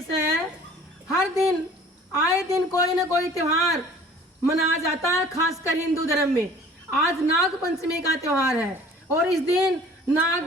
देश है, हर दिन आए दिन कोई ना कोई त्योहार मनाया जाता है, खासकर हिंदू धर्म में। आज नाग पंचमी का त्योहार है और इस दिन नाग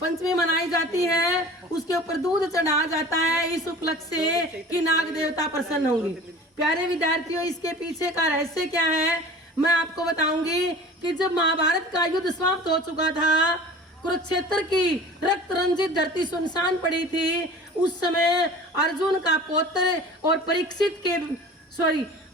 पंचमी मनाई जाती है। उसके ऊपर दूध चढ़ाया जाता है इस उपलक्ष्य से कि नाग देवता प्रसन्न होंगे। प्यारे विद्यार्थियों, इसके पीछे का रहस्य क्या है मैं आपको बताऊंगी कि जब महाभारत का युद्ध समाप्त हो चुका था, कुरुक्षेत्र की रक्त रंजित धरती सुनसान पड़ी थी, उस समय अर्जुन का पौत्र और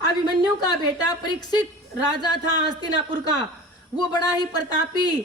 अभिमन्यु का बेटा परीक्षित राजा था हस्तिनापुर का। वो बड़ा ही प्रतापी,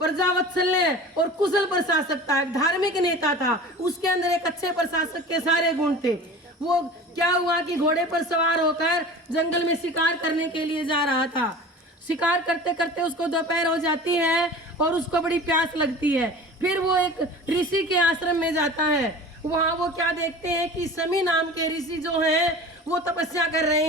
प्रजावत्सल्य और कुशल प्रशासक था, धार्मिक नेता था। उसके अंदर एक अच्छे प्रशासक के सारे गुण थे। वो क्या हुआ कि घोड़े पर सवार होकर जंगल में शिकार करने के लिए जा रहा था। शिकार करते करते उसको दोपहर हो जाती है और उसको बड़ी प्यास लगती है। फिर वो एक ऋषि के आश्रम में जाता है। वहां वो क्या देखते हैं कि समी नाम के ऋषि जो हैं वो तपस्या कर रहे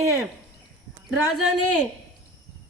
हैं। राजा ने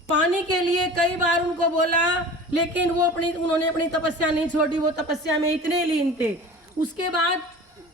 पानी के लिए कई बार उनको बोला, लेकिन उन्होंने अपनी तपस्या नहीं छोड़ी। वो तपस्या में इतने लीन थे। उसके बाद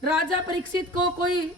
राजा परीक्षित को कोई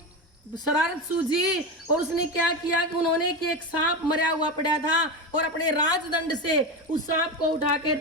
शरारत सूझी और उसने क्या किया कि उन्होंने कि एक सांप मरा हुआ पड़ा था और अपने राजदंड से उस सांप को उठा के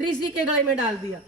ऋषि के गले में डाल दिया।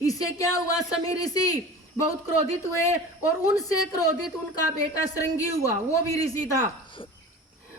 इससे क्या हुआ, समी ऋषि बहुत क्रोधित हुए और उनसे क्रोधित उनका बेटा श्रृंगी हुआ, वो भी ऋषि था।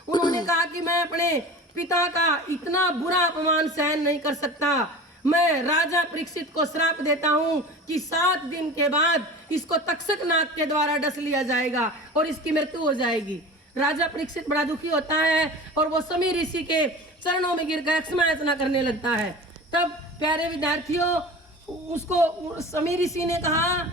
उन्होंने कहा कि मैं अपने पिता का इतना बुरा अपमान सहन नहीं कर सकता। मैं राजा परीक्षित को श्राप देता हूं कि 7 दिन के बाद इसको तक्षक नाग के द्वारा डस लिया जाएगा और इसकी मृत्यु हो जाएगी। राजा परीक्षित बड़ा दुखी होता है और वो समी ऋषि के चरणों में गिरकर क्षमा याचना करने लगता है। तब प्यारे विद्यार्थियों, उसको समी ऋषि ने कहा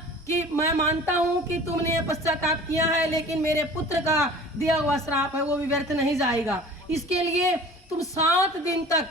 कि मैं मानता हूं कि तुमने पश्चाताप किया है, लेकिन मेरे पुत्र का दिया हुआ श्राप है वो भी व्यर्थ नहीं जाएगा। इसके लिए तुम 7 दिन तक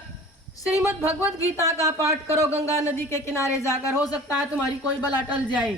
श्रीमद् भगवत गीता का पाठ करो गंगा नदी के किनारे जाकर। हो सकता है तुम्हारी कोई बला टल जाए,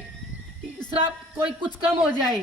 श्राप कोई कुछ कम हो जाए।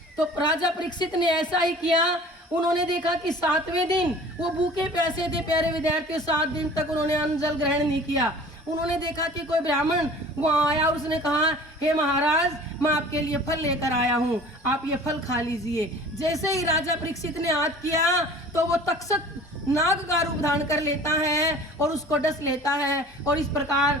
तो राजा परीक्षित ने ऐसा ही किया। उन्होंने देखा कि 7वें दिन वो भूखे प्यासे थे। प्यारे विद्यार्थियों, 7 दिन तक उन्होंने अन्न जल ग्रहण नहीं किया। उन्होंने देखा कि कोई ब्राह्मण वहां आया और उसने कहा, हे महाराज, मैं आपके लिए फल लेकर आया हूँ, आप ये फल खा लीजिए। जैसे ही राजा परीक्षित ने हाथ किया तो वो तक्षक नाग का रूप धारण कर लेता है और उसको डस लेता है और इस प्रकार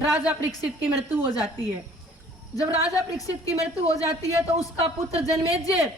राजा परीक्षित की मृत्यु हो जाती है। जब राजा परीक्षित की मृत्यु हो जाती है तो उसका पुत्र जन्मेजय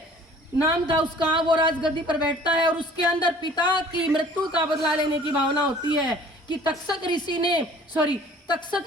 नाम था उसका, वो राजगद्दी पर बैठता है और उसके अंदर पिता की मृत्यु का बदला लेने की भावना होती है कि तक्षक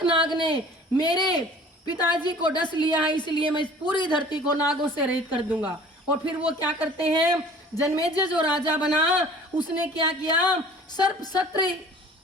नाग ने मेरे पिताजी को डस लिया है, इसलिए मैं इस पूरी धरती को नागों से रहित कर दूंगा। और फिर वो क्या करते हैं, जन्मेजय जो राजा बना उसने क्या किया, सर्प सत्र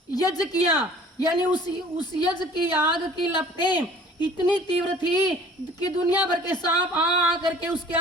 यज्ञ किया। यानी उस यज्ञ की आग की लपटें इतनी तीव्र थी कि दुनिया भर के सांप आ करके उसके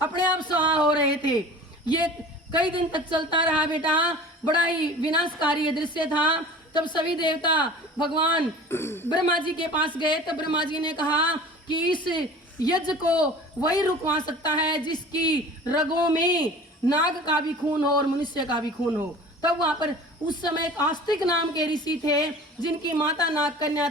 अपने आप स्वाहा हो रहे थे। ये कई दिन तक चलता रहा बेटा, बड़ा ही विनाशकारी दृश्य था। तब सभी देवता भगवान ब्रह्मा जी के पास गए। तब ब्रह्मा जी ने कहा कि इस यज्ञ को वही रुकवा सकता है जिसकी रगों में नाग का भी खून हो और मनुष्य का भी खून हो। तब वहां पर उस समय एक आस्तिक नाम के ऋषि थे जिनकी माता नाग कन्या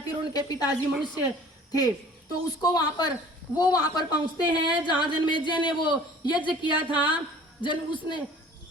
थी, उनके पिताजी मनुष्य थे। तो उसको वहां पर पहुंचते हैं जहां जन्मेजय ने वो यज्ञ किया था। उसने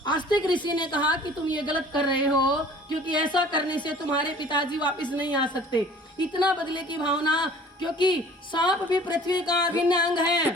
आस्तिक ऋषि ने कहा कि तुम ये गलत कर रहे हो, क्योंकि ऐसा करने से तुम्हारे पिताजी वापस नहीं आ सकते। इतना बदले की भावना, क्योंकि सांप भी पृथ्वी का अभिन्न अंग है।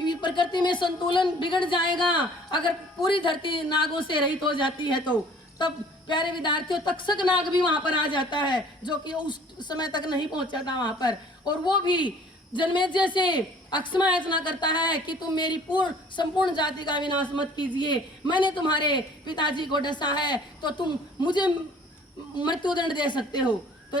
प्रकृति में संतुलन बिगड़ जाएगा अगर पूरी धरती नागों से रहित हो जाती है। तो तब प्यारे विद्यार्थियों, तक्षक नाग भी वहां पर आ जाता है, जो कि उस समय तक नहीं पहुंचा था वहां पर। और वो भी जन्मेजय से अक्षमा याचना करता है कि तुम मेरी संपूर्ण जाति का विनाश मत कीजिए। मैंने तुम्हारे पिताजी को डसा है तो तुम मुझे मृत्युदंड दे सकते हो। तो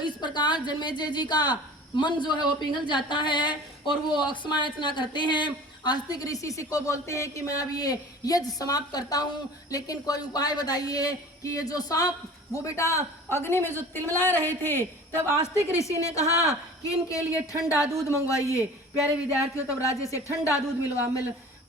इस प्रकार जन्मेजय जी का मन जो है वो पिघल जाता है और वो अक्षमा याचना करते हैं। आस्तिक ऋषि को बोलते हैं कि मैं अब ये यज्ञ समाप्त करता हूँ, लेकिन कोई उपाय बताइए कि ये जो सांप वो बेटा अग्नि में जो तिलमिला रहे थे। तब आस्तिक ऋषि ने कहा कि इनके लिए ठंडा दूध मंगवाइए। प्यारे विद्यार्थियों, तब राज्य से ठंडा दूध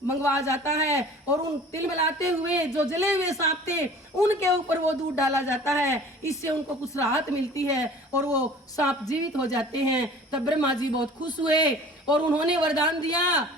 मंगवाया जाता है और उन तिलमिलाते हुए जो जले हुए सांप थे उनके ऊपर वो दूध डाला जाता है। इससे उनको कुछ राहत मिलती है और वो सांप जीवित हो जाते हैं। तब ब्रह्मा जी बहुत खुश हुए और उन्होंने वरदान दिया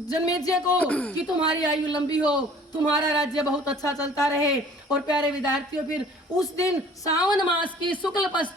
जन्मेजय को कि तुम्हारी आयु लंबी हो, तुम्हारा राज्य बहुत अच्छा चलता रहे। और प्यारे विद्यार्थियों, फिर उस दिन सावन मास की शुक्ल पक्ष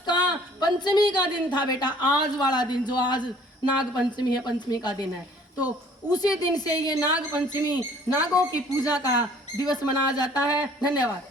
का पंचमी का दिन था बेटा, आज वाला दिन जो आज नाग पंचमी है, पंचमी का दिन है। तो उसी दिन से ये नाग पंचमी, नागों की पूजा का दिवस मनाया जाता है। धन्यवाद।